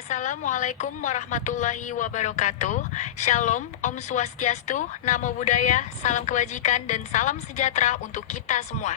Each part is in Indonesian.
Assalamualaikum warahmatullahi wabarakatuh. Shalom, Om Swastiastu, Namo Buddhaya, salam kebajikan dan salam sejahtera untuk kita semua.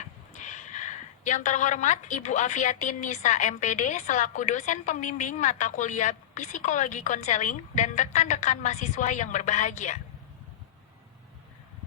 Yang terhormat Ibu Afiatin Nisa MPD selaku dosen pembimbing mata kuliah Psikologi Konseling dan rekan-rekan mahasiswa yang berbahagia.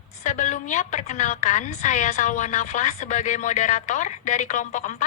Sebelumnya perkenalkan, saya Salwa Naflah sebagai moderator dari kelompok 4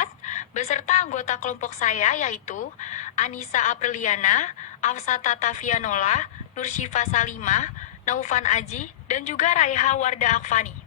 beserta anggota kelompok saya yaitu Anissa Apriliana, Afsata Tafianola, Nursyifa Salimah, Naufan Aji, dan juga Raiha Warda Akfani.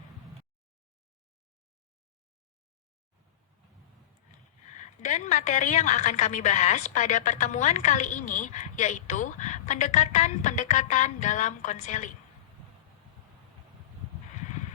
Dan materi yang akan kami bahas pada pertemuan kali ini yaitu pendekatan-pendekatan dalam konseling.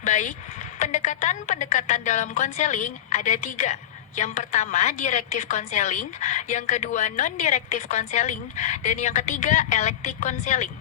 Baik, pendekatan-pendekatan dalam konseling ada 3. Yang pertama, directive counseling, yang kedua, non-directive counseling, dan yang ketiga, elective counseling.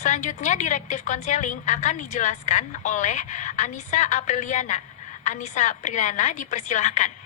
Selanjutnya, directive counseling akan dijelaskan oleh Anissa Apriliana. Anissa Apriliana, dipersilahkan.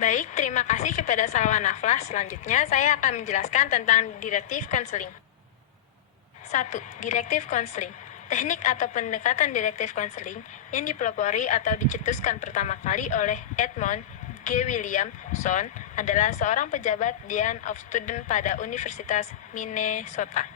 Baik, terima kasih kepada Salwa Naflah. Selanjutnya, saya akan menjelaskan tentang directive counseling. 1. Directive counseling. Teknik atau pendekatan directive counseling yang dipelopori atau dicetuskan pertama kali oleh Edmund G. Williamson adalah seorang pejabat Dean of Students pada Universitas Minnesota.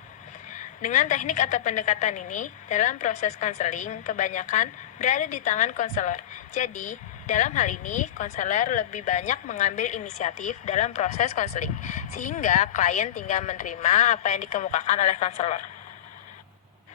Dengan teknik atau pendekatan ini, dalam proses konseling kebanyakan berada di tangan konselor. Jadi, dalam hal ini, konselor lebih banyak mengambil inisiatif dalam proses konseling, sehingga klien tinggal menerima apa yang dikemukakan oleh konselor.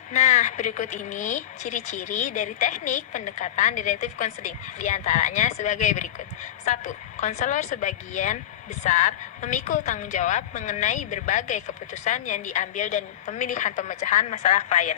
Nah, berikut ini ciri-ciri dari teknik pendekatan directive counseling. Di antaranya sebagai berikut. 1. Konselor sebagian besar memikul tanggung jawab mengenai berbagai keputusan yang diambil dan pemilihan pemecahan masalah klien.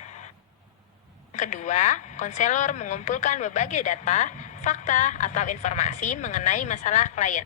Kedua, konselor mengumpulkan berbagai data, fakta, atau informasi mengenai masalah klien.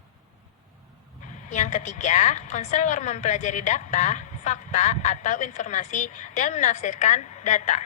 Yang ketiga, konselor mempelajari data, fakta, atau informasi dan menafsirkan data.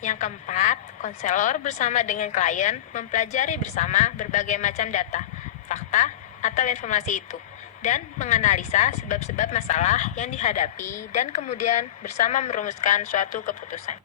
Yang keempat, konselor bersama dengan klien mempelajari bersama berbagai macam data, fakta, atau informasi itu, dan menganalisa sebab-sebab masalah yang dihadapi dan kemudian bersama merumuskan suatu keputusan.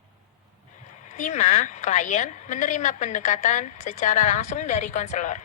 5. Klien menerima pendekatan secara langsung dari konselor.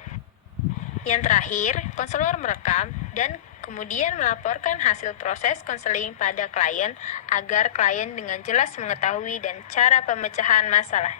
Yang terakhir, konselor merekam dan kemudian melaporkan hasil proses konseling pada klien agar klien dengan jelas mengetahui dan cara pemecahan masalah.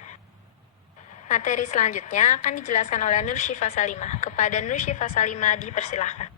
Materi selanjutnya akan dijelaskan oleh Nursyifa Salimah. Kepada Nursyifa Salimah dipersilahkan.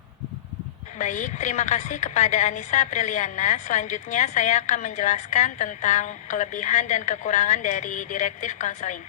Baik, terima kasih kepada Anissa Apriliana. Selanjutnya saya akan menjelaskan tentang kelebihan dan kekurangan dari directive counseling.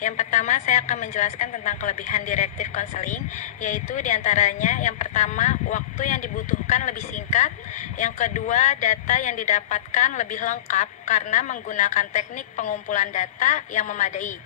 Yang pertama, saya akan menjelaskan tentang kelebihan directive counseling, yaitu diantaranya yang pertama, waktu yang dibutuhkan lebih singkat. Yang kedua, data yang didapatkan lebih lengkap karena menggunakan teknik pengumpulan data yang memadai.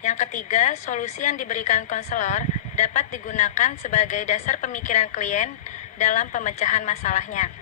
Yang ketiga, solusi yang diberikan konselor dapat digunakan sebagai dasar pemikiran klien dalam pemecahan masalahnya.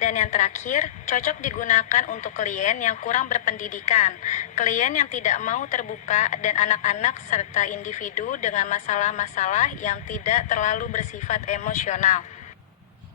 Dan yang terakhir, cocok digunakan untuk klien yang kurang berpendidikan, klien yang tidak mau terbuka, dan anak-anak serta individu dengan masalah-masalah yang tidak terlalu bersifat emosional.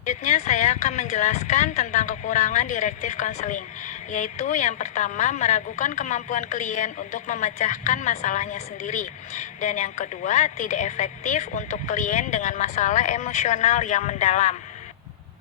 Selanjutnya saya akan menjelaskan tentang kekurangan directive counseling, yaitu yang pertama meragukan kemampuan klien untuk memecahkan masalahnya sendiri, dan yang kedua tidak efektif untuk klien dengan masalah emosional yang mendalam.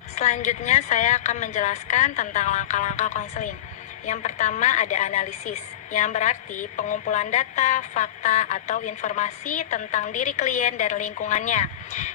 Selanjutnya saya akan menjelaskan tentang langkah-langkah konseling. Yang pertama ada analisis, yang berarti pengumpulan data, fakta, atau informasi tentang diri klien dan lingkungannya.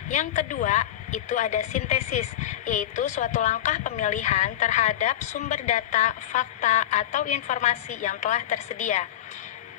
Yang kedua, itu ada sintesis, yaitu suatu langkah pemilihan terhadap sumber data, fakta, atau informasi yang telah tersedia.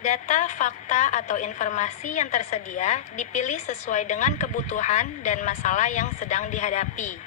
Data, fakta, atau informasi yang tersedia dipilih sesuai dengan kebutuhan dan masalah yang sedang dihadapi.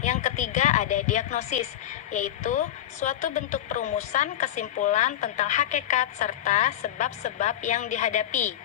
Yang ketiga ada diagnosis, yaitu suatu bentuk perumusan kesimpulan tentang hakikat serta sebab-sebab yang dihadapi.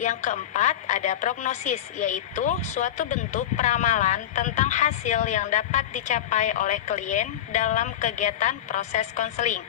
Yang keempat ada prognosis, yaitu suatu bentuk peramalan tentang hasil yang dapat dicapai oleh klien dalam kegiatan proses konseling.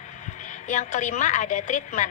Yang kelima ada treatment.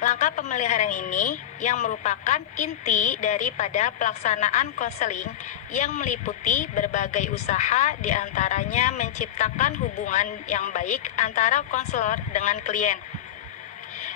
Langkah pemeliharaan ini yang merupakan inti daripada pelaksanaan konseling yang meliputi berbagai usaha, diantaranya menciptakan hubungan yang baik antara konselor dengan klien.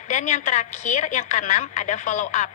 Dan yang terakhir, yang keenam, ada follow up.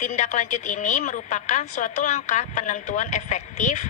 Tindak lanjut ini merupakan suatu langkah penentuan efektif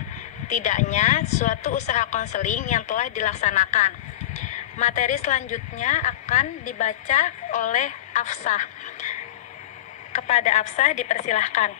tidaknya suatu usaha konseling yang telah dilaksanakan. Materi selanjutnya akan dibaca oleh Afsah. Kepada Afsah dipersilahkan.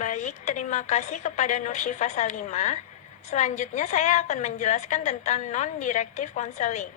Baik, terima kasih kepada Nur Syifa Salimah. Selanjutnya saya akan menjelaskan tentang non-directive counseling.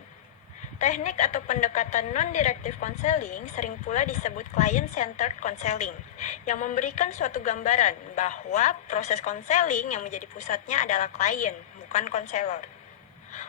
Teknik atau pendekatan non-directive counseling sering pula disebut client-centered counseling, yang memberikan suatu gambaran bahwa proses counseling yang menjadi pusatnya adalah klien, bukan konselor.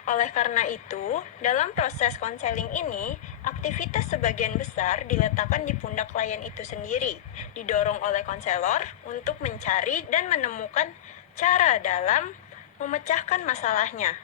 Oleh karena itu, dalam proses konseling ini, aktivitas sebagian besar diletakkan di pundak klien itu sendiri, didorong oleh konselor untuk mencari dan menemukan cara dalam memecahkan masalahnya.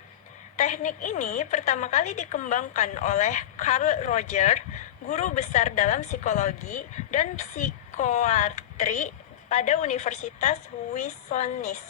Teknik ini pertama kali dikembangkan oleh Carl Roger, guru besar dalam psikologi dan psikoatri pada Universitas Wisconsin.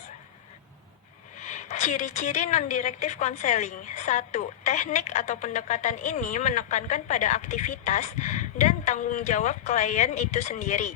Ciri-ciri non-directive counseling. 1. Teknik atau pendekatan ini menekankan pada aktivitas dan tanggung jawab klien itu sendiri.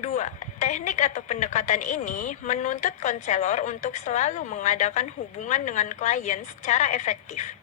2. Teknik atau pendekatan ini menuntut konselor untuk selalu mengadakan hubungan dengan klien secara efektif.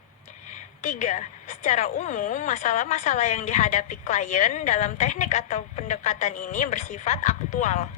3. Secara umum, masalah-masalah yang dihadapi klien dalam teknik atau pendekatan ini bersifat aktual.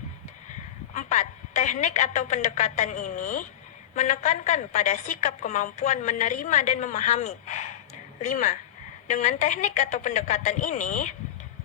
4. Teknik atau pendekatan ini menekankan pada sikap kemampuan menerima dan memahami. 5. Dengan teknik atau pendekatan ini,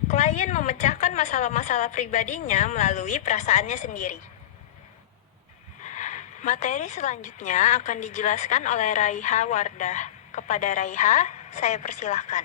klien memecahkan masalah-masalah pribadinya melalui perasaannya sendiri. Materi selanjutnya akan dijelaskan oleh Raiha Wardah. Kepada Raiha, saya persilahkan.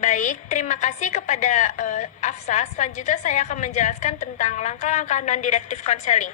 Baik, terima kasih kepada Afsa. Selanjutnya saya akan menjelaskan tentang langkah-langkah non-directive counseling.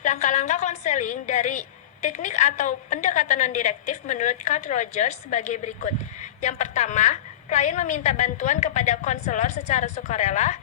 Langkah-langkah konseling dari teknik atau pendekatan non-direktif menurut Carl Rogers sebagai berikut. Yang pertama, klien meminta bantuan kepada konselor secara sukarela.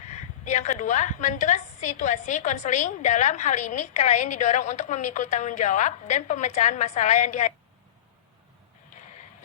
Yang kedua, menentukan situasi konseling. Dalam hal ini, klien didorong untuk memikul tanggung jawab dan pemecahan masalah yang dihadapi.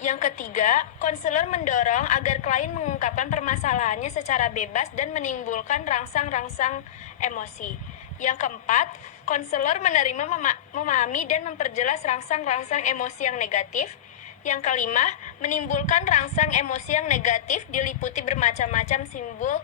Yang ketiga, konselor mendorong agar klien mengungkapkan permasalahannya secara bebas dan menimbulkan rangsang-rangsang emosi. Yang keempat, konselor menerima, memahami, dan memperjelas rangsang-rangsang emosi yang negatif. Yang kelima, menimbulkan rangsang emosi yang negatif diliputi bermacam-macam simbol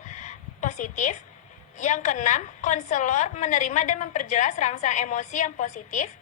positif. Yang keenam, konselor menerima dan memperjelas rangsang emosi yang positif.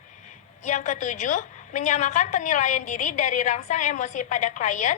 Yang ketujuh, menyamakan penilaian diri dari rangsang emosi pada klien.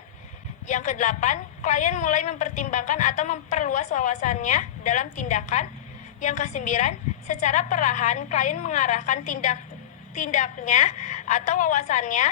Yang kedelapan, klien mulai mempertimbangkan atau memperluas wawasannya dalam tindakan. Yang kesembilan, secara perlahan klien mengarahkan tindaknya atau wawasannya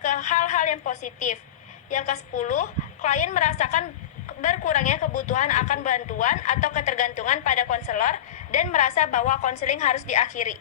ke hal-hal yang positif. Yang ke-10, klien merasakan berkurangnya kebutuhan akan bantuan atau ketergantungan pada konselor dan merasa bahwa konseling harus diakhiri.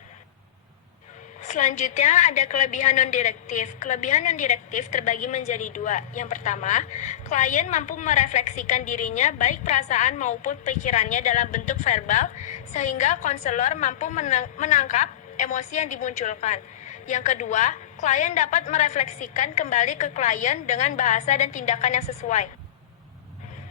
Selanjutnya ada kelebihan non-direktif. Kelebihan non-direktif terbagi menjadi dua. Yang pertama, klien mampu merefleksikan dirinya baik perasaan maupun pikirannya dalam bentuk verbal, sehingga konselor mampu menangkap emosi yang dimunculkan. Yang kedua, klien dapat merefleksikan kembali ke klien dengan bahasa dan tindakan yang sesuai.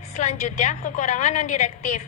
Selanjutnya, kekurangan non-direktif.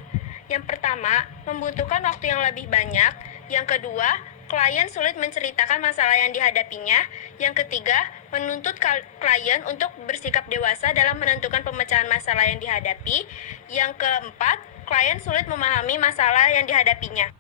Yang pertama, membutuhkan waktu yang lebih banyak. Yang kedua, klien sulit menceritakan masalah yang dihadapinya. Yang ketiga, menuntut klien untuk bersikap dewasa dalam menentukan pemecahan masalah yang dihadapi. Yang keempat, klien sulit memahami masalah yang dihadapinya.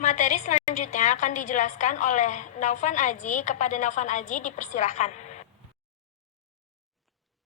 Materi selanjutnya akan dijelaskan oleh Naufan Aji. Kepada Naufan Aji dipersilahkan.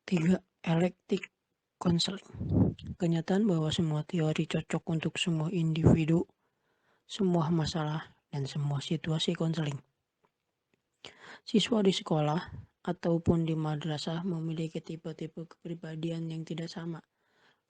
3. Elective counseling. Kenyataan bahwa semua teori cocok untuk semua individu, semua masalah, dan semua situasi konseling. Siswa di sekolah ataupun di madrasah memiliki tipe-tipe kepribadian yang tidak sama.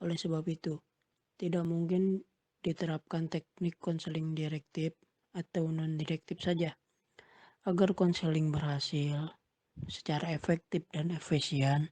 Oleh sebab itu, tidak mungkin diterapkan teknik konseling direktif atau non-direktif saja. Agar konseling berhasil secara efektif dan efisien,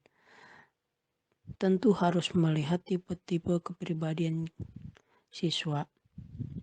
tentu harus melihat tipe-tipe kepribadian siswa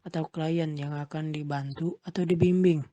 atau klien yang akan dibantu atau dibimbing,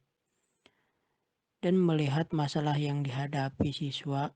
dan melihat masalah yang dihadapi siswa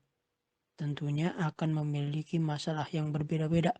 tentunya akan memiliki masalah yang berbeda-beda.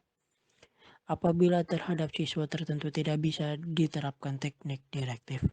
Apabila terhadap siswa tertentu tidak bisa diterapkan teknik direktif,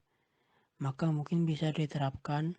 maka mungkin bisa diterapkan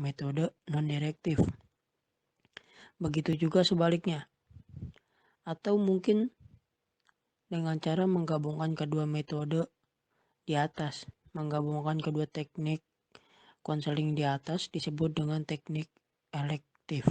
metode non-direktif. Begitu juga sebaliknya. Atau mungkin dengan cara menggabungkan kedua metode di atas, menggabungkan kedua teknik konseling di atas disebut dengan teknik elektif.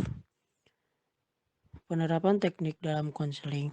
Penerapan teknik dalam konseling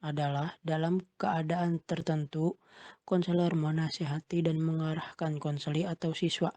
adalah dalam keadaan tertentu, konselor menasihati dan mengarahkan konseli atau siswa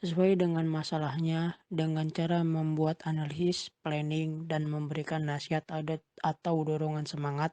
sesuai dengan masalahnya dengan cara membuat analisis, planning, dan memberikan nasihat atau dorongan semangat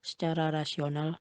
secara rasional.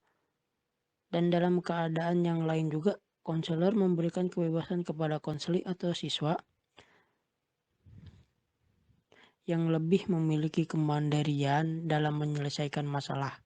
Dan dalam keadaan yang lain juga, konselor memberikan kebebasan kepada konseli atau siswa yang lebih memiliki kemandirian dalam menyelesaikan masalah.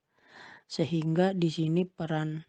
Sehingga di sini peran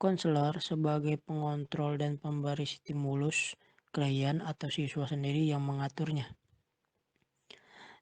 konselor sebagai pengontrol dan pemberi stimulus klien atau siswa sendiri yang mengaturnya.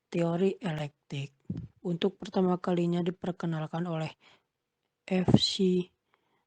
Teori elektik untuk pertama kalinya diperkenalkan oleh F.C.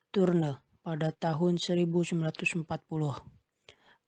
Turner pada tahun 1940.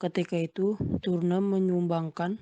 Ketika itu, Turner menyumbangkan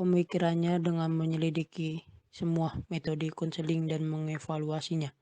pemikirannya dengan menyelidiki semua metode konseling dan mengevaluasinya.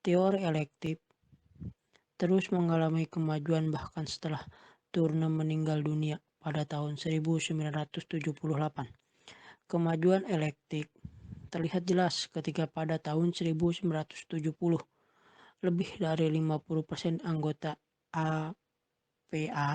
Teori elektif terus mengalami kemajuan bahkan setelah Turner meninggal dunia pada tahun 1978. Kemajuan elektif terlihat jelas ketika pada tahun 1970 lebih dari 50% anggota APA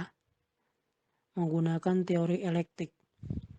menggunakan teori elektif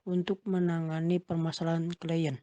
untuk menangani permasalahan klien.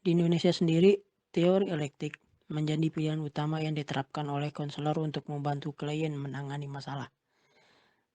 Di Indonesia sendiri, teori elektif menjadi pilihan utama yang diterapkan oleh konselor untuk membantu klien menangani masalah.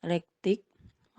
Elektif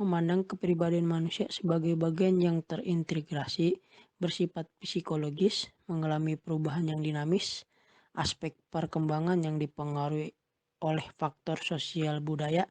memandang kepribadian manusia sebagai bagian yang terintegrasi, bersifat psikologis, mengalami perubahan yang dinamis, aspek perkembangan yang dipengaruhi oleh faktor sosial budaya,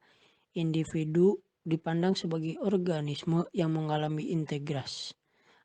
individu dipandang sebagai organisme yang mengalami integrasi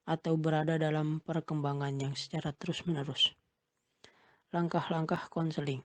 atau berada dalam perkembangan yang secara terus-menerus. Langkah-langkah konseling.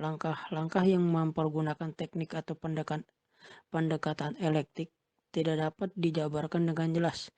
Langkah-langkah yang mempergunakan teknik atau pendekatan elektif tidak dapat dijabarkan dengan jelas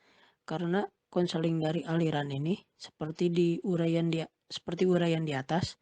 karena konseling dari aliran ini seperti uraian di atas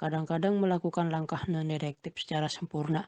kadang-kadang melakukan langkah non-direktif secara sempurna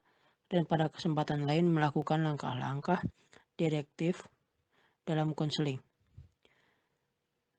dan pada kesempatan lain melakukan langkah-langkah direktif dalam konseling.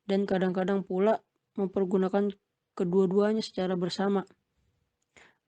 Dan kadang-kadang pula mempergunakan kedua-duanya secara bersama.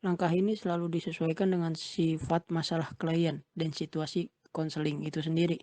Langkah ini selalu disesuaikan dengan sifat masalah klien dan situasi konseling itu sendiri.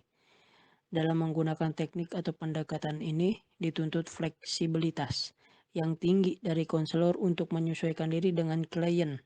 Dalam menggunakan teknik atau pendekatan ini dituntut fleksibilitas yang tinggi dari konselor untuk menyesuaikan diri dengan klien.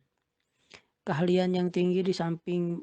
Keahlian yang tinggi di samping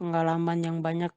pengalaman yang banyak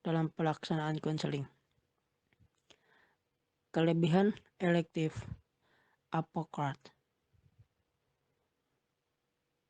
dalam pelaksanaan konseling. Kelebihan elektif Apocrat.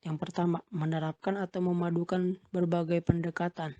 Yang pertama, menerapkan atau memadukan berbagai pendekatan.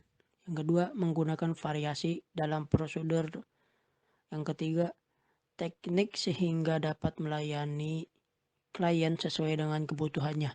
Yang kedua, menggunakan variasi dalam prosedur. Yang ketiga, teknik sehingga dapat melayani klien sesuai dengan kebutuhannya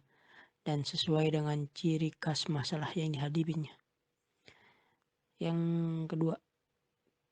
dan sesuai dengan ciri khas masalah yang dihadapinya. Yang kedua,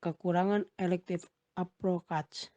kekurangan elektif approach.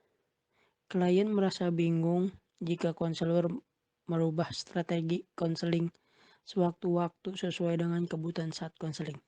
Klien merasa bingung jika konselor merubah strategi konseling sewaktu-waktu sesuai dengan kebutuhan saat konseling.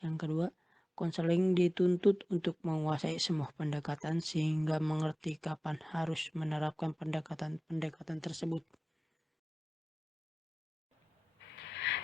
Yang kedua, konseling dituntut untuk menguasai semua pendekatan sehingga mengerti kapan harus menerapkan pendekatan tersebut.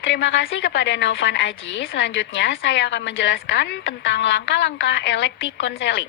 Terima kasih kepada Naufan Aji. Selanjutnya saya akan menjelaskan tentang langkah-langkah elektif konseling.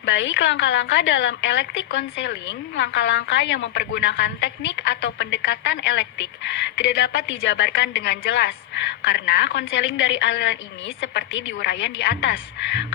Baik, langkah-langkah dalam elective counseling, langkah-langkah yang mempergunakan teknik atau pendekatan elektik tidak dapat dijabarkan dengan jelas, karena konseling dari aliran ini seperti diuraian di atas.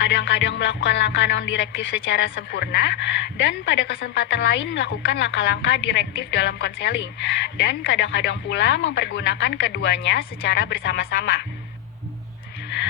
Kadang-kadang melakukan langkah non-direktif secara sempurna, dan pada kesempatan lain melakukan langkah-langkah direktif dalam konseling, dan kadang-kadang pula mempergunakan keduanya secara bersama-sama.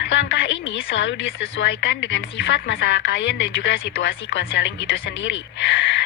Langkah ini selalu disesuaikan dengan sifat masalah klien dan juga situasi konseling itu sendiri.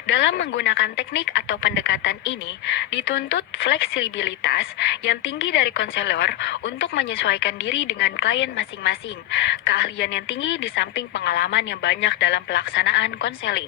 Dalam menggunakan teknik atau pendekatan ini, dituntut fleksibilitas yang tinggi dari konselor untuk menyesuaikan diri dengan klien masing-masing, keahlian yang tinggi di samping pengalaman yang banyak dalam pelaksanaan konseling.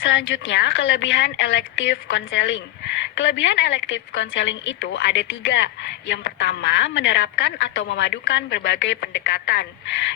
Selanjutnya, kelebihan elective counseling. Kelebihan elective counseling itu ada 3. Yang pertama, menerapkan atau memadukan berbagai pendekatan.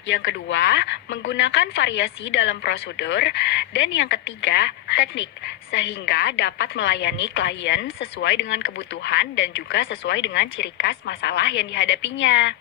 Yang kedua, menggunakan variasi dalam prosedur. Dan yang ketiga, teknik, sehingga dapat melayani klien sesuai dengan kebutuhan dan juga sesuai dengan ciri khas masalah yang dihadapinya.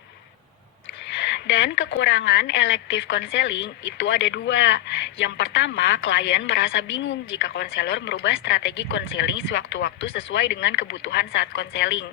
Dan kekurangan elective counseling itu ada 2. Yang pertama, klien merasa bingung jika konselor merubah strategi konseling sewaktu-waktu sesuai dengan kebutuhan saat konseling.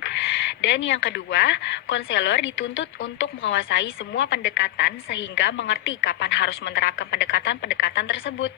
Dan yang kedua, konselor dituntut untuk menguasai semua pendekatan sehingga mengerti kapan harus menerapkan pendekatan-pendekatan tersebut.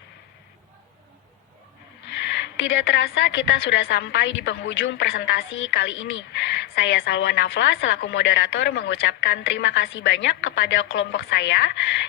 Tidak terasa kita sudah sampai di penghujung presentasi kali ini. Saya Salwa Nafla selaku moderator mengucapkan terima kasih banyak kepada kelompok saya,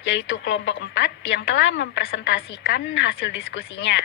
yaitu kelompok 4 yang telah mempresentasikan hasil diskusinya.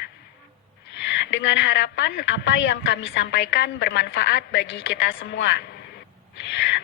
Dengan harapan apa yang kami sampaikan bermanfaat bagi kita semua.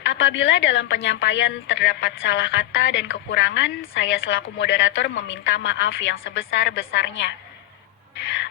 Apabila dalam penyampaian terdapat salah kata dan kekurangan, saya selaku moderator meminta maaf yang sebesar-besarnya.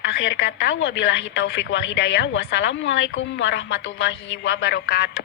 Akhir kata, wabillahi taufik wal hidayah. Wassalamualaikum warahmatullahi wabarakatuh.